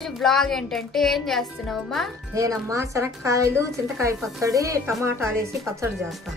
Blog ఏంటంటే ఏం చేస్తున్నావమ్మా? నేనమ్మా శనక్కాయలు చింతకాయ పచ్చడి టమాటాలు వేసి పచ్చడి చేస్తా.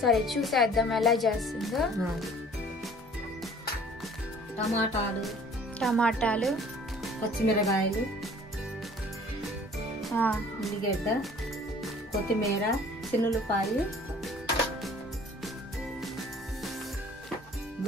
సరే చూసేద్దాం ఎలా చేస్తుందో. టమాటాలు పచ్చిమిరకాయలు ఉల్లిగడ్డ కొత్తిమీర చిన్నులపాయి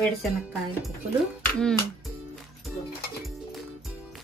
వేడిశనక్కాయ పప్పులు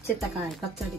చింతకాయ పచ్చడి.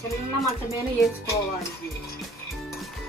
చిన్న మంట మీద వేసుకోవాలి,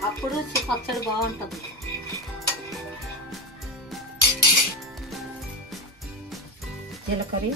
అప్పుడు పచ్చడి బాగుంటుంది. జీలకర్ర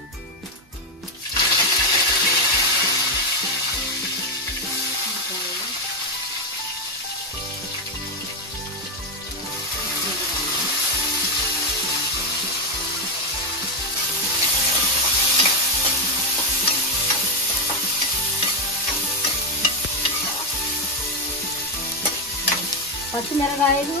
పచ్చిమిరకాయలు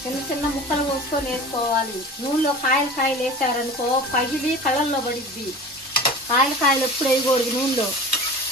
చిన్న చిన్న ముక్కలు కోసుకొని వేసుకోవాలి. నూనెలో కాయలు వేసారనుకో పగిలి కళ్ళల్లో పడిద్ది. కాయలు ఎప్పుడు వేయకూడదు, నూనెలో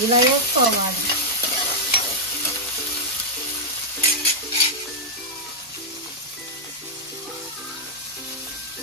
ఇలా వేసుకోవాలి.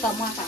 టమాటా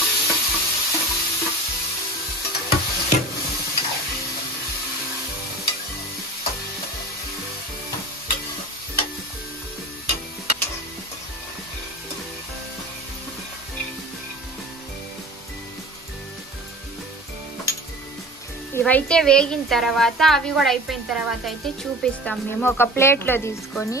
ఇవైతే వేగిన తర్వాత అవి కూడా అయిపోయిన తర్వాత అయితే చూపిస్తాం. మేము ఒక ప్లేట్ లో తీసుకొని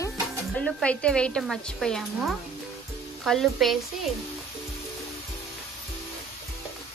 కల్లుప్పు అయితే వేయటం మర్చిపోయాము. కల్లుప్పు వేసి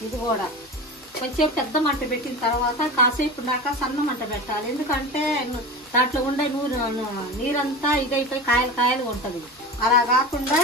ఇది కూడా కొంచెం పెద్ద మంట పెట్టిన తర్వాత కాసేపు దాకా సన్న మంట పెట్టాలి. ఎందుకంటే దాంట్లో ఉండే నీరంతా ఇదైపోయి కాయలు ఉంటది. అలా కాకుండా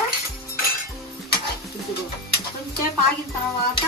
కొంచెం ఆగిన తర్వాత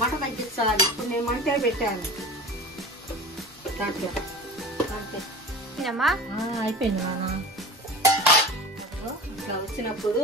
మంట తగ్గించాలి. ఇప్పుడు నేను మంటే పెట్టాను దాంట్లో. అయిపోయింది నాన్న. ఇట్లా వచ్చినప్పుడు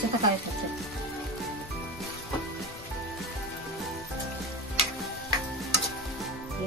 చింతకాయ పచ్చడి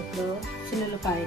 ఇప్పుడు చిన్నులపాయ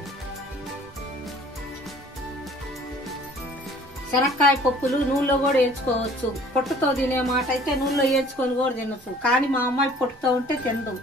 శనక్కాయ పప్పులు నూనెలో కూడా వేయించుకోవచ్చు. పొట్టుతో తినే మాట అయితే నూనెలో వేయించుకొని కూడా తినచ్చు. కానీ మా అమ్మాయి పొట్టుతో ఉంటే తినదు.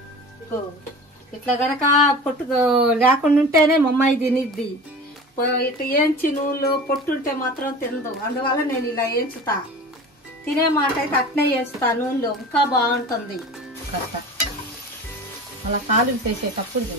ఇట్లా గనక పొట్టు లేకుండా ఉంటేనే మా అమ్మాయి తినిద్ది. ఇట్లా వేయించి నూనెలో పొట్టుంటే మాత్రం తినదు. అందువల్ల నేను ఇలా వేయించుతా. తినే మాట అయితే అట్నే వేస్తా నూనెలో, ఇంకా బాగుంటుంది. అలా తాలింపు వేసేటప్పుడు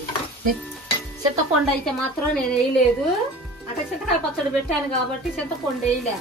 చింతపండు అయితే మాత్రం నేను వేయలేదు. అంటే చింతకాయ పచ్చడి పెట్టాను కాబట్టి చింతపండు వేయలే.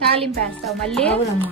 తాలింపు వేస్తావు మళ్ళీ? అవునమ్మా.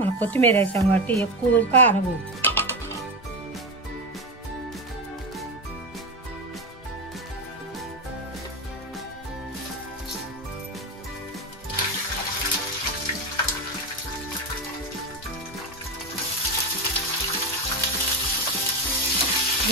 మనం కొత్తిమీర వేసాం కాబట్టి ఎక్కువగా అనవు.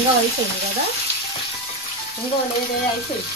ఇంకా అయిపోయింది కదా, ఇంకో లేదే అయిపోయింది.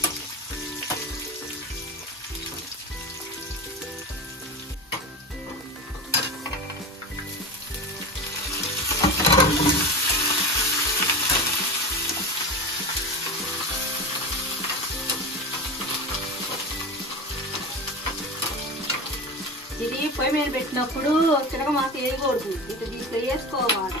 ఇది పొయ్యి మీద పెట్టినప్పుడు తిరగమాత వేయకూడదు, ఇట్లా దీంట్లో వేసుకోవాలి.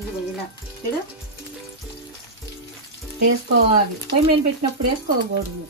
ఇది ఇలా చూడు వేసుకోవాలి, పొయ్యి మీద పెట్టినప్పుడు వేసుకోకూడదు.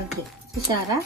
అంతే చూసారా?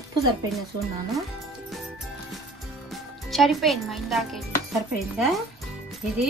ఉప్పు సరిపోయిందా చూడాను? సరిపోయింది మా ఇందాకే. సరిపోయిందా? ఇది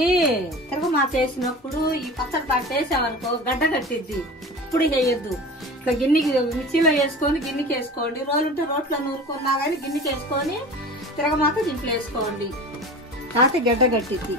తిరగమాత వేసినప్పుడు ఈ పచ్చడి దాకా వేసామనుకో గడ్డ కట్టిద్ది. ఇప్పుడు వేయద్దు, ఇట్లా గిన్నెకి మిక్సీలో వేసుకొని గిన్నెకి వేసుకోండి. రోలుంటే రోట్లో నూరుకున్నా కానీ గిన్నెకి వేసుకొని తిరగమాత దీంట్లో వేసుకోండి, కాకపోతే గడ్డ కట్టిద్ది.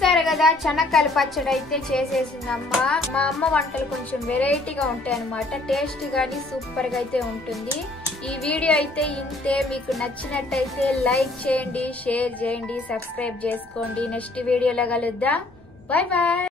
సరే కదా, చెనక్కాయల పచ్చడి అయితే చేసేసింది అమ్మ. మా అమ్మ వంటలు కొంచెం వెరైటీగా ఉంటాయి అనమాట, టేస్ట్ గానీ సూపర్ గా అయితే ఉంటుంది. ఈ వీడియో అయితే ఇంతే. మీకు నచ్చినట్టయితే లైక్ చేయండి, షేర్ చేయండి, సబ్స్క్రైబ్ చేసుకోండి. నెక్స్ట్ వీడియోలో కలుద్దాం. Bye bye.